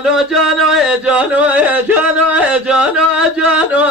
جانو جانو جانو جانو جانو جانو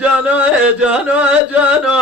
جانو جانو جانو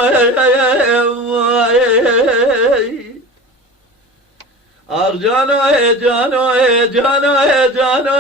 آخ جانو جانو جانو جانو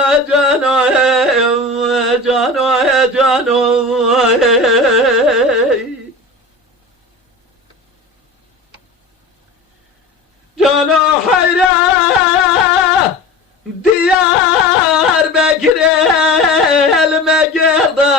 جانو جانو جانو جانو حیره دیار بکره المگرده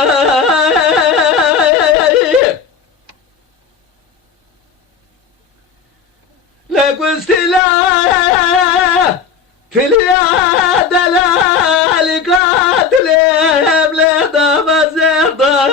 لگوستیلا تلیا دلالی قاتلیم لدام زرده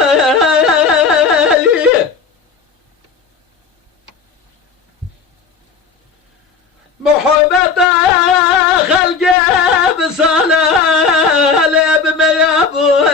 محبت خلق بصالة بميابوي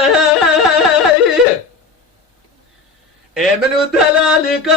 من دلالك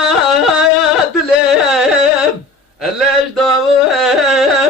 قاتلهم ليش ضوي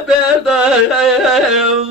بردايم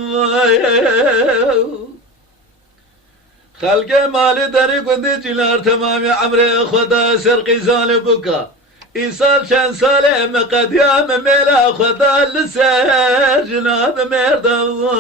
خلق مالي داري قندي جلار تمامي عمري خدا سرقي زالي بكا إيصال شان سالي مقديام ميلا خدا لسه جناب مردو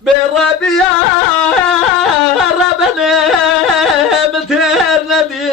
بالربي يا ربنا متر ندي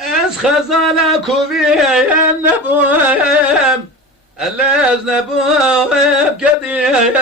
اس خزانة كوفي النبوهم اللي ازنبوهم كديم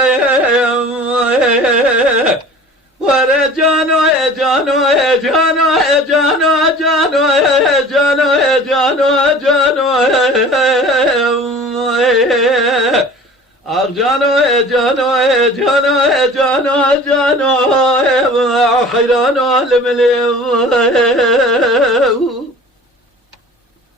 ورجانو جانو جانو جانو جانو جانو جانو جانو جانو جانو جانو جانو جانو حيرانو المليو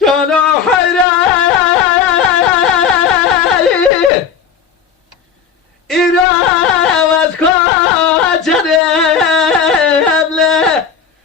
جانو حيران إذا واسكا جريم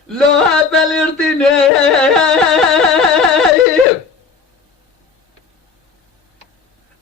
لو بلردني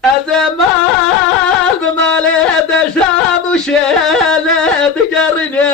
أزمال بمالي دشام وشيل دقرني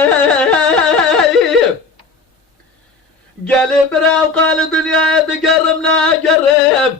قلب راو قال دنيا تقربنا قرب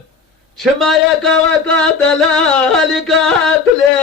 شما يكا وكا دلالي قاتلي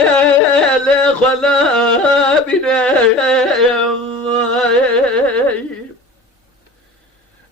خلا بني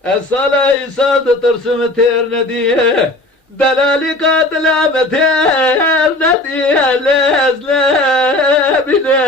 الصلاة يصاد ترسم تير نديه دلالي قاتلا متير نديه لازلا بني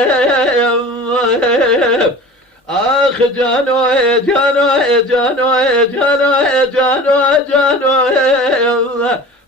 آخ جانو جانو جانو جانو جانو جانو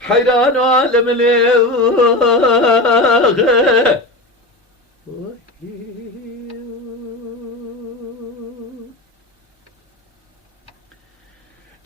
حيران عالم اليوم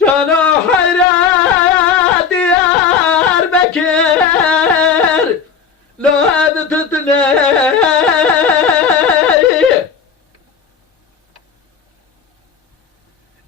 جانو حيران ديار بكر لو هذا تتنى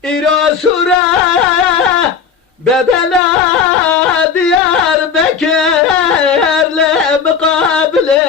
إيرا سورة بدلا ديار بكر لمقابله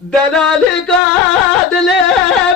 دلالي قادلي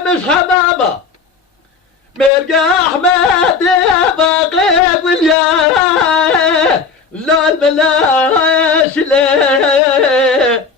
مش حمامة مرقى أحمد باقي بالياه لا الملاش ليه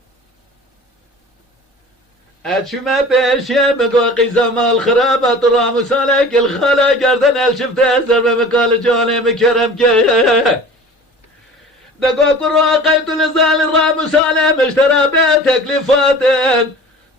أتشما بيشي مقوقي زمال خرابة رامو سالك الخلا قردن الشفت أزر بمقال جاني مكرم كي دقوق الراقيت لزال الرامو سالم اشترى بتكليفات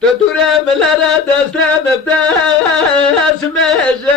تدوري من الأراد أسلام بدرس ميجي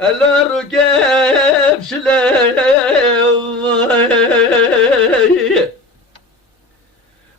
اللور كيف شلي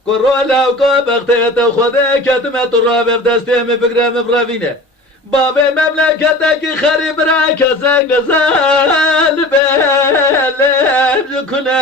كرولا وكوب اختيت خذي كتمت الرابع بدستيم بقرام برافينه بابي مملكتك خريب راك زنقزال بالب كنا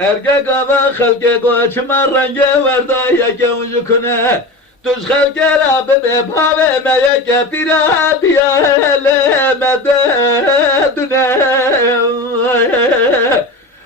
ارگه گاوا خلقه گو چمن رنگه ورده یکی اونجو کنه توش خلقه را بده پاوه ما یکی پیرا دیاله مددونه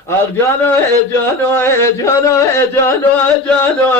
آخ جانو جانو جانو جانو جانو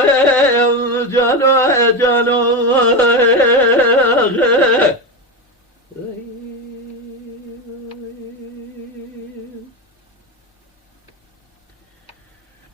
جانو جانو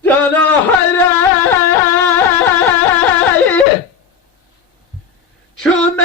جانو حیرای چون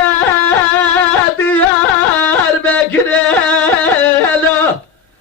دیار بکره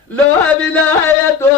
لو ولایتو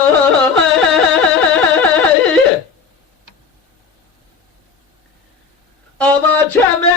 اما چمه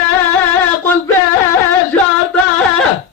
قلب جارده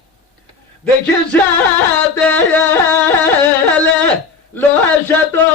دکشده لو اشدو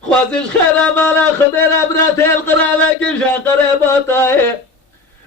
خوازش خیرم على خدر ابرت القرابة كشا قريباتاي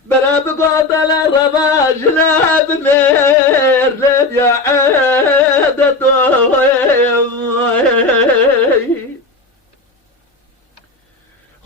برا بقعد على الرواج لا بنير لد يا عادتو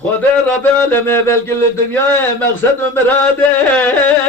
خود رب العالمين بالكل الدنيا مقصد ومراده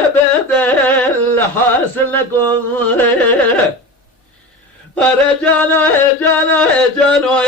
بدل حاصل لكم فرجانو جانو جانو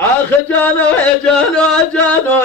آخ جانو جانو جانو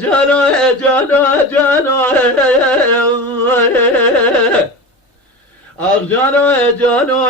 جانو جانو جانو آخ جانو جانو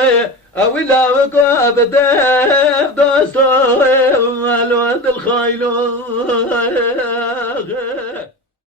اولا وكو ابدا دوستو الواد الخايلو